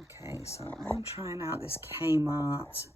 Okay, so I'm trying out this Kmart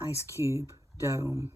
ice cube dome.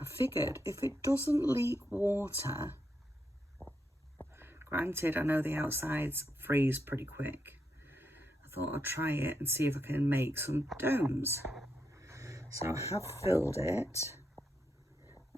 I figured if it doesn't leak water, granted I know the outsides freeze pretty quick, I thought I'd try it and see if I can make some domes. So I have filled it,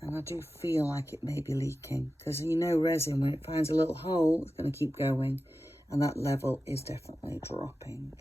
and I do feel like it may be leaking, because you know resin, when it finds a little hole, it's going to keep going, and that level is definitely dropping.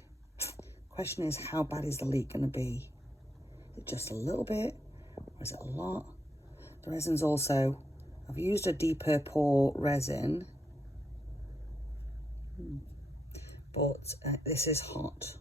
Question is, how bad is the leak going to be? Is it just a little bit, or is it a lot? The resin's also, I've used a deeper pour resin, but this is hot,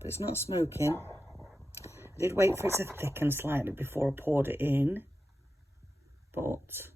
but it's not smoking. I did wait for it to thicken slightly before I poured it in, but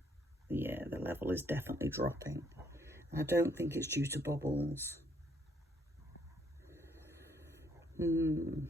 yeah, the level is definitely dropping. And I don't think it's due to bubbles. I'm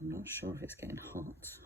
not sure if it's getting hot.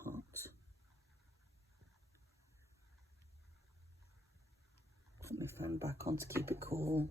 Put my fan back on to keep it cool.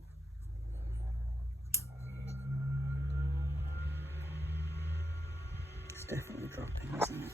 It's definitely dropping, isn't it?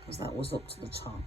Because that was up to the top,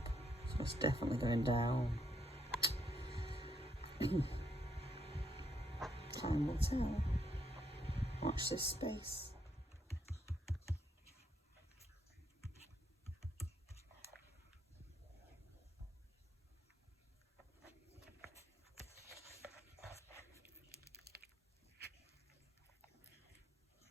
so it's definitely going down. Time will tell. Watch this space.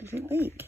Does it leak?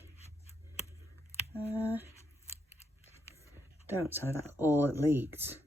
Don't say that's all it leaked.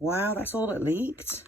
Wow, that's all it leaked.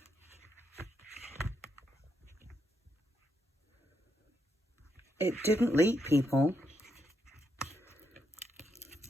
It didn't leak, people.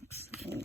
Let's see.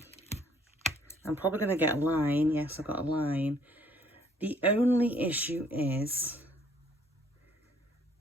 I'm probably going to get a line. Yes, I've got a line. The only issue is,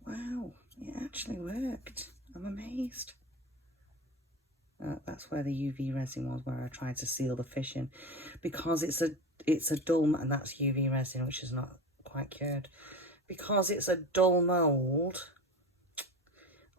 wow, it actually worked. I'm amazed. That's where the UV resin was, where I tried to seal the fish in, because it's a dull, and that's UV resin, which is not quite cured. Because it's a dull mould,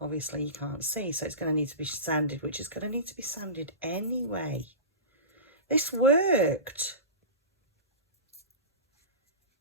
obviously you can't see, so it's going to need to be sanded, which is going to need to be sanded anyway. This worked.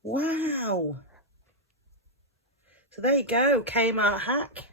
Wow. So there you go, Kmart hack.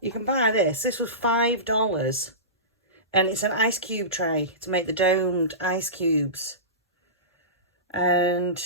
You can buy this. This was $5. And it's an ice cube tray to make the domed ice cubes. And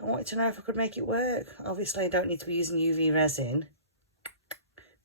I wanted to know if I could make it work. Obviously, I don't need to be using UV resin.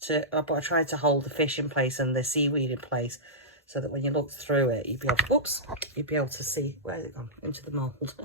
But I tried to hold the fish in place and the seaweed in place, so that when you look through it, you'd be able to, you'd be able to see, where's it gone? Into the mould.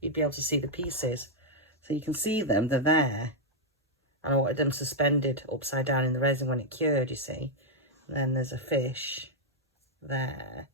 You'd be able to see the pieces. So you can see them, they're there. And I wanted them suspended upside down in the resin when it cured, you see. And then there's a fish there.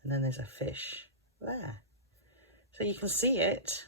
And then there's a fish there. So you can see it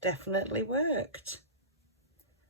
definitely worked.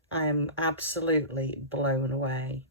I am absolutely blown away.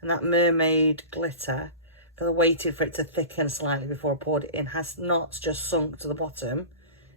And that mermaid glitter, because I waited for it to thicken slightly before I poured it in, has not just sunk to the bottom.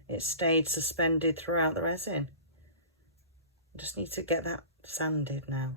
It stayed suspended throughout the resin. I just need to get that sanded now.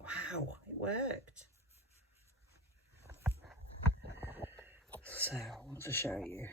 Wow, it worked. So I want to show you.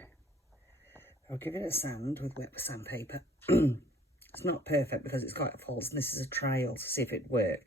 I'll give it a sand with wet sandpaper. It's not perfect because it's quite false, and this is a trial to see if it works.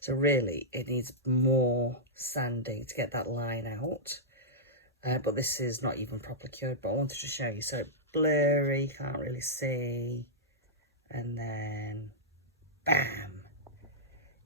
So really, it needs more sanding to get that line out. But this is not even properly cured, but I wanted to show you. So blurry, can't really see. And then, bam,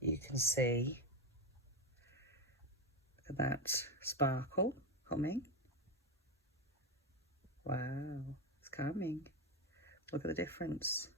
you can see, look at that sparkle coming. Wow, it's coming. Look at the difference.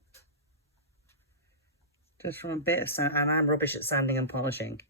Just from a bit of sand, and I'm rubbish at sanding and polishing.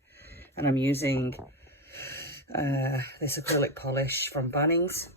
And I'm using this acrylic polish from Bunnings.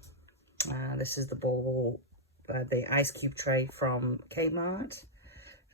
This is the ball, the ice cube tray from Kmart.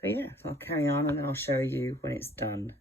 So yeah, so I'll carry on and then I'll show you when it's done.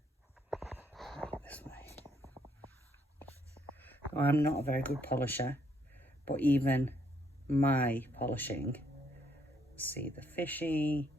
This way. Well, I'm not a very good polisher, but even my polishing, see the fishy,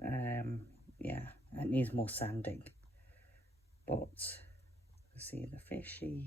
yeah, it needs more sanding. But see the fishy,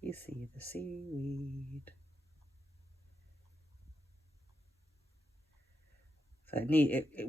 you see the seaweed. So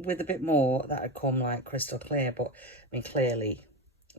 with a bit more, that would come like crystal clear, but I mean, clearly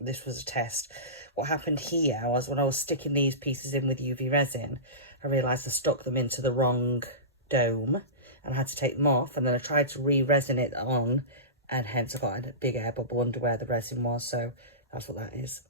this was a test. What happened here was when I was sticking these pieces in with UV resin, I realised I stuck them into the wrong dome and I had to take them off, and then I tried to re-resin it on, and hence I got a big air bubble under where the resin was, so that's what that is.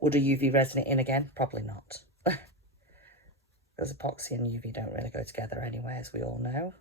Would a UV resin it in again? Probably not. Because epoxy and UV don't really go together anyway, as we all know.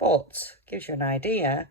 But gives you an idea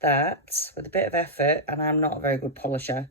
that with a bit of effort, and I'm not a very good polisher,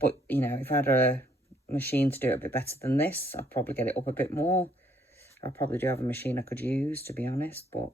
but you know, if I had a machine to do it a bit better than this, I'd probably get it up a bit more. I probably do have a machine I could use, to be honest, but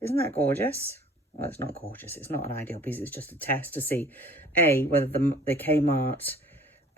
isn't that gorgeous? Well, it's not gorgeous. It's not an ideal piece. It's just a test to see, A, whether the Kmart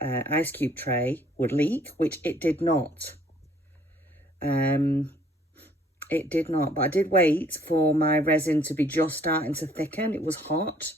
ice cube tray would leak, which it did not. It did not, but I did wait for my resin to be just starting to thicken. It was hot,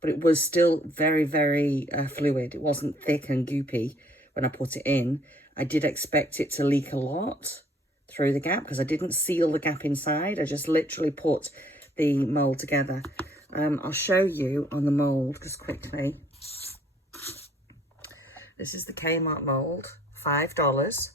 but it was still very, very fluid. It wasn't thick and goopy when I put it in. I did expect it to leak a lot through the gap because I didn't seal the gap inside. I just literally put the mould together. I'll show you on the mould just quickly. This is the Kmart mould, $5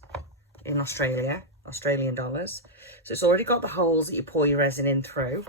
in Australian dollars. So it's already got the holes that you pour your resin in through,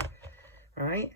right?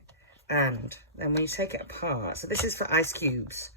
And then when you take it apart, so this is for ice cubes.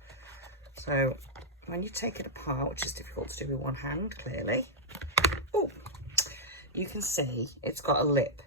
So when you take it apart, which is difficult to do with one hand, clearly, oh, you can see it's got a lip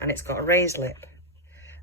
and it's got a raised lip.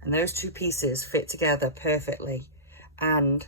And those two pieces fit together perfectly, and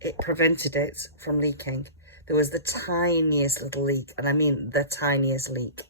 it prevented it from leaking. There was the tiniest little leak, and I mean the tiniest leak.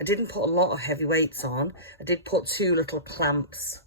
I didn't put a lot of heavy weights on. I did put 2 little clamps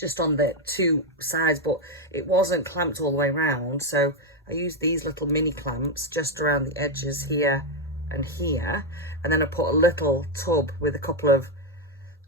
just on the 2 sides, but it wasn't clamped all the way around. So I used these little mini clamps just around the edges here and here. And then I put a little tub with a couple of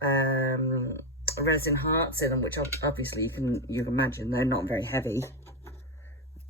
resin hearts in them, which obviously you can imagine they're not very heavy.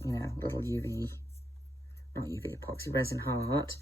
You know, little not UV, epoxy resin heart.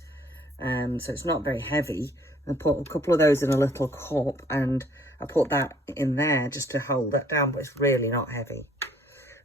So it's not very heavy. I put a couple of those in a little cup, and I put that in there just to hold that down, but it's really not heavy.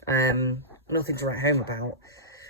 Nothing to write home about.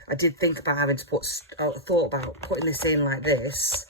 I did think about having to thought about putting this in like this,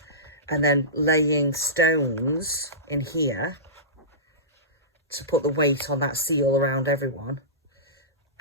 and then laying stones in here to put the weight on that seal around everyone.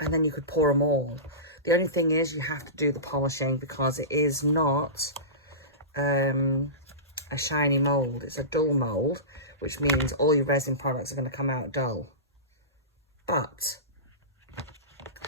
And then you could pour them all. The only thing is you have to do the polishing because it is not a shiny mould. It's a dull mould, which means all your resin products are going to come out dull. But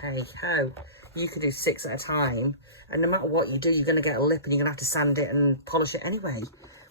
hey ho, you could do 6 at a time, and no matter what you do, you're going to get a lip and you're going to have to sand it and polish it anyway.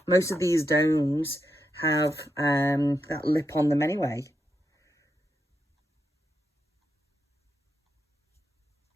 Most of these domes have that lip on them anyway.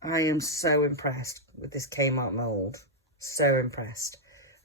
I am so impressed with this Kmart mould. So impressed.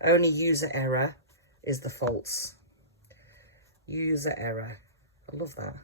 Only user error is the faults. User error. I love that.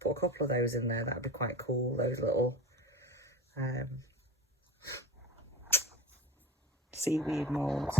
Put a couple of those in there. That would be quite cool. Those little seaweed moulds.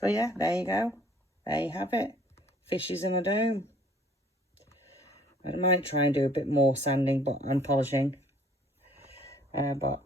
So yeah, there you go. There you have it. Fishes in a dome. I might try and do a bit more sanding and polishing. But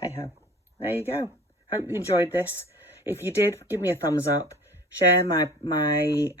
hey ho. There you go. Hope you enjoyed this. If you did, give me a thumbs up. Share my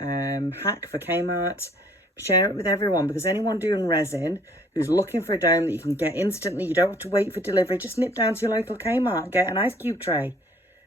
hack for Kmart. Share it with everyone, because anyone doing resin who's looking for a dome that you can get instantly, you don't have to wait for delivery, just nip down to your local Kmart, get an ice cube tray,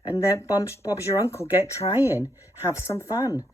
and then Bob's your uncle, get trying, have some fun.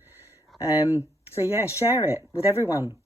So yeah, share it with everyone.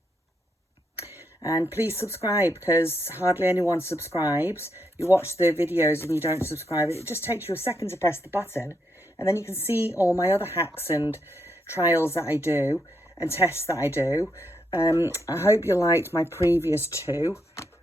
And please subscribe, because hardly anyone subscribes. You watch the videos and you don't subscribe. It just takes you a second to press the button. And then you can see all my other hacks and trials that I do and tests that I do. I hope you liked my previous 2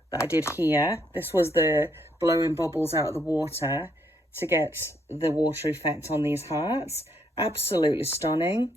that I did here. This was the blowing bubbles out of the water to get the water effect on these hearts. Absolutely stunning.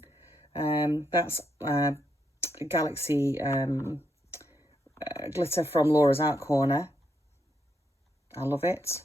That's Galaxy glitter from Laura's Art Corner. I love it.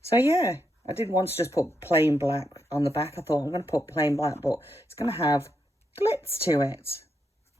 So yeah, I didn't want to just put plain black on the back. I thought I'm going to put plain black, but it's going to have glitz to it.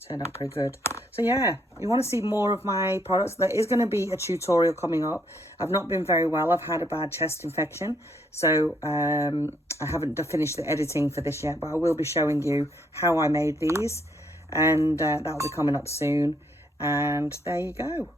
Turned out pretty good. So yeah, you want to see more of my products, there is going to be a tutorial coming up. I've not been very well. I've had a bad chest infection, so I haven't finished the editing for this yet, but I will be showing you how I made these, and that will be coming up soon. And there you go.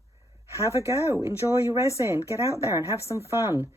Have a go. Enjoy your resin. Get out there and have some fun.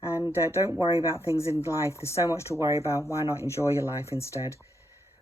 And don't worry about things in life. There's so much to worry about. Why not enjoy your life instead?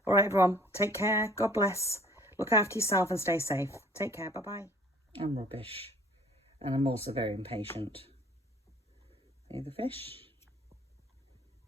All right, everyone. Take care. God bless. Look after yourself and stay safe. Take care. Bye-bye. I'm rubbish. And I'm also very impatient. Here's the fish.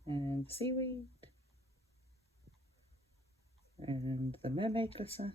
And the seaweed. And the mermaid glitter.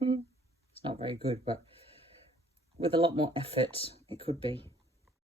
It's not very good, but with a lot more effort, it could be.